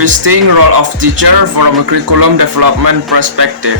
revisiting role of teacher from a curriculum development perspective.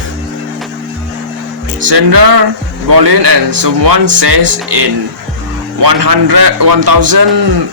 Sander, Bolin, and someone says in 1992,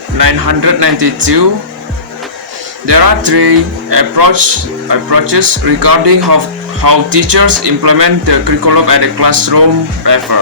there are three approaches regarding how teachers implement the curriculum at the classroom level.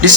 This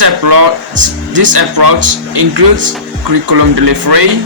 approach includes curriculum delivery,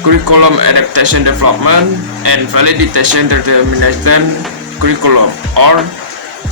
curriculum adaptation development, and validation determination curriculum, or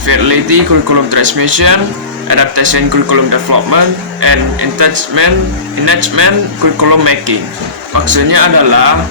validity curriculum transmission, adaptation curriculum development, and enhancement curriculum making. Maksudnya adalah,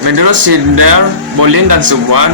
menurut Sander, Bolin, dan Sumwalt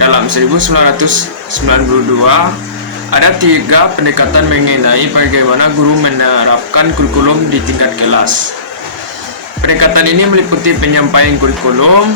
dalam 1992, ada tiga pendekatan mengenai bagaimana guru menerapkan kurikulum di tingkat kelas. Pendekatan ini meliputi penyampaian kurikulum,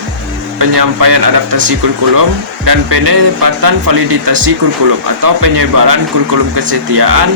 penyampaian adaptasi kurikulum, dan penempatan validasi kurikulum atau penyebaran kurikulum kesetiaan,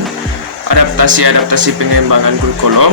adaptasi pengembangan kurikulum,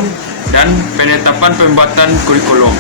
dan penetapan pembuatan kurikulum.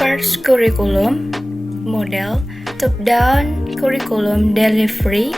First curriculum model, top-down curriculum delivery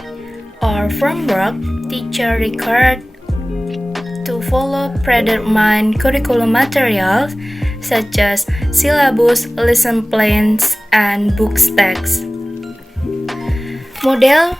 or framework. Teacher required to follow predetermined curriculum materials such as syllabus, lesson plans, and book text. Model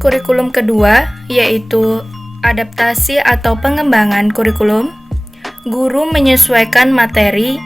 kurikulum kedua yaitu adaptasi atau pengembangan kurikulum. Guru menyesuaikan materi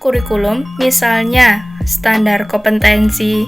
kurikulum, misalnya standar kompetensi,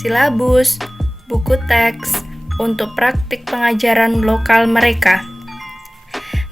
silabus, buku teks, untuk praktik pengajaran lokal mereka.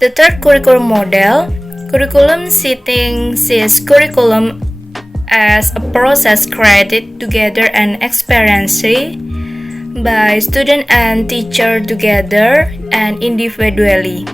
The third curriculum model, curriculum setting sees curriculum as a process created together and experienced by student and teacher together and individually.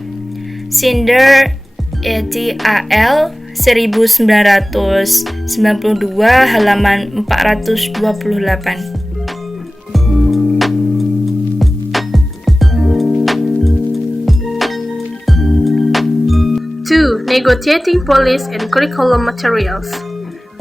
Sander et al. 1992 halaman 428. 2. Negotiating policy and curriculum materials.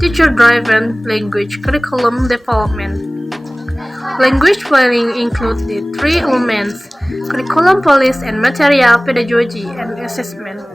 Teacher-driven language curriculum development. Language planning includes the three elements: curriculum policy and material pedagogy and assessment.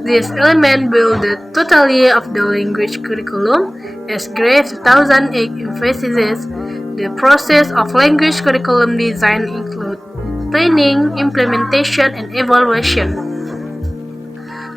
This element build the totality of the language curriculum. As Graves 2008 emphasizes, the process of language curriculum design include planning, implementation, and evaluation.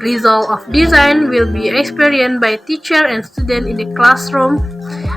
Result of design will be experienced by teacher and student in the classroom.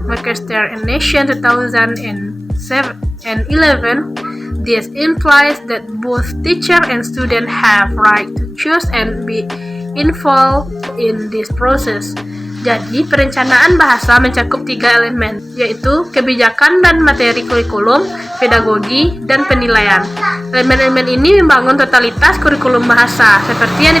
Lancaster and Nation 2011. This implies that both teacher and student have right to choose and be involved in this process. Jadi, perencanaan bahasa mencakup tiga elemen, yaitu kebijakan dan materi kurikulum, pedagogi, dan penilaian. Elemen-elemen ini membangun totalitas kurikulum bahasa, seperti yang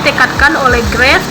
ditekadkan oleh Graves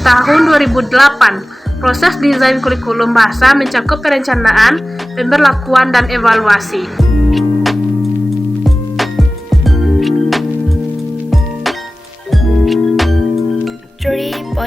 tahun 2008. Proses desain kurikulum bahasa mencakup perencanaan, pemberlakuan, dan evaluasi.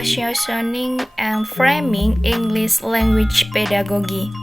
Positioning and framing English language pedagogy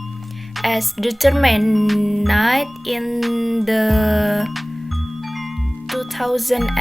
as determined in the 2013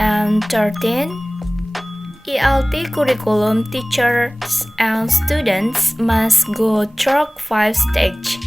ELT curriculum. Teachers and students must go through 5 stages,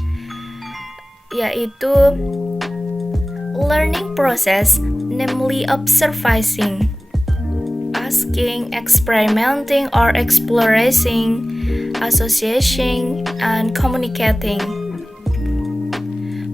yaitu learning process, namely observing, asking, experimenting or exploring, associating, and communicating.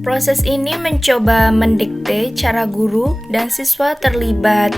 Proses ini mencoba mendikte cara guru dan siswa terlibat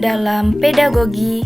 dalam pedagogi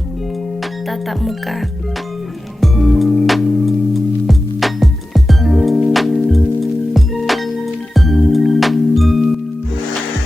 tatap muka.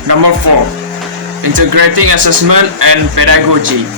Number 4. Integrating assessment and pedagogy,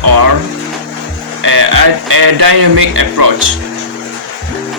or a dynamic approach.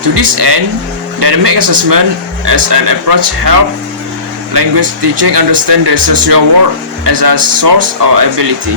To this end, dynamic assessment as an approach helps language teaching understand the social world as a source of ability.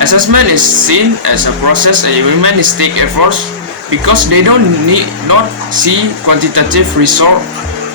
Assessment is seen as a process of humanistic efforts because they not see quantitative result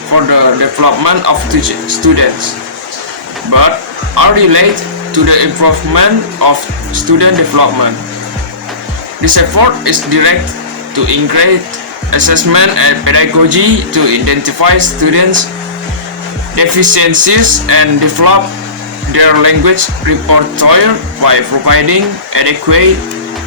for the development of students, but are related to the improvement of student development. This effort is direct to integrate assessment and pedagogy to identify students' deficiencies and develop their language repertoire by providing adequate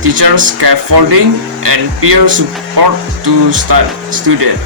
teacher scaffolding and peer support to students.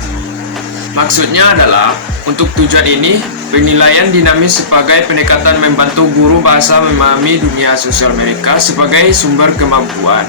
Maksudnya adalah, untuk tujuan ini, penilaian dinamis sebagai pendekatan membantu guru bahasa memahami dunia sosial mereka sebagai sumber kemampuan.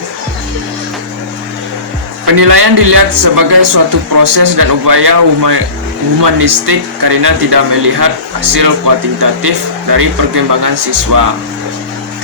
Penilaian dilihat sebagai suatu proses dan upaya humanistik karena tidak melihat hasil kuantitatif dari perkembangan siswa,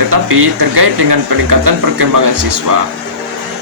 tetapi terkait dengan peningkatan perkembangan siswa.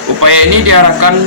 Upaya ini diarahkan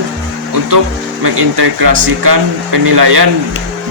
untuk mengintegrasikan penilaian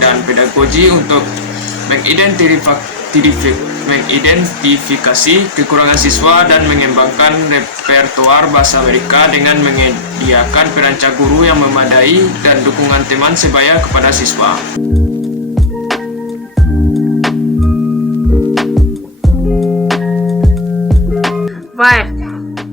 dan pedagogi untuk mengidentifikasi kekurangan siswa dan mengembangkan repertoar bahasa mereka dengan menyediakan perancang guru yang memadai dan dukungan teman sebaya kepada siswa.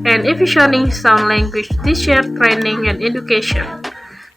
And efficient sound language teacher training and education.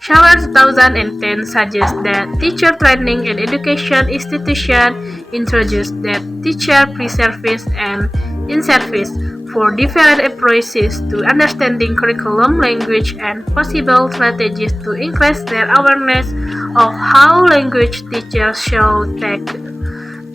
Shower 2010 suggests that teacher training and education institution introduced that teacher pre-service and in-service for different approaches to understanding curriculum, language, and possible strategies to increase their awareness of how language teachers should take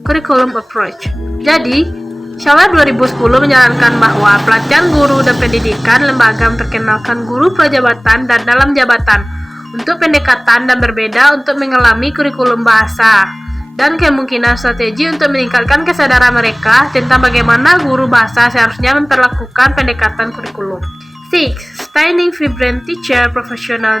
curriculum approach. Jadi, Shower 2010 menyarankan bahwa pelatihan guru dan pendidikan lembaga memperkenalkan guru prajabatan dan dalam jabatan untuk pendekatan dan berbeda untuk mengalami kurikulum bahasa dan kemungkinan strategi untuk meningkatkan kesadaran mereka tentang bagaimana guru bahasa seharusnya memperlakukan pendekatan kurikulum. 6. Sustaining vibrant teacher professional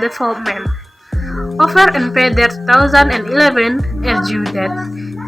development. Offer and PEDER 2011 argue that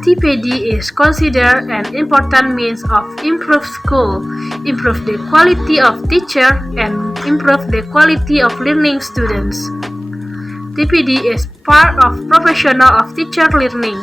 TPD is considered an important means of improve school, improve the quality of teacher, and improve the quality of learning students. TPD is part of professional of teacher learning.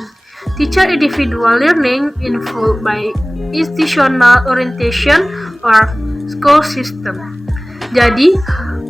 Teacher individual learning involved by institutional orientation or school system. Jadi,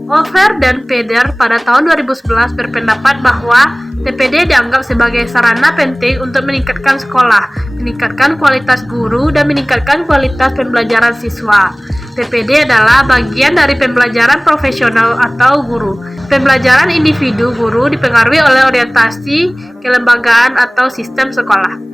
Offer dan PEDER pada tahun 2011 berpendapat bahwa TPD dianggap sebagai sarana penting untuk meningkatkan sekolah, meningkatkan kualitas guru, dan meningkatkan kualitas pembelajaran siswa. TPD adalah bagian dari pembelajaran profesional atau guru. Pembelajaran individu guru dipengaruhi oleh orientasi, kelembagaan, atau sistem sekolah.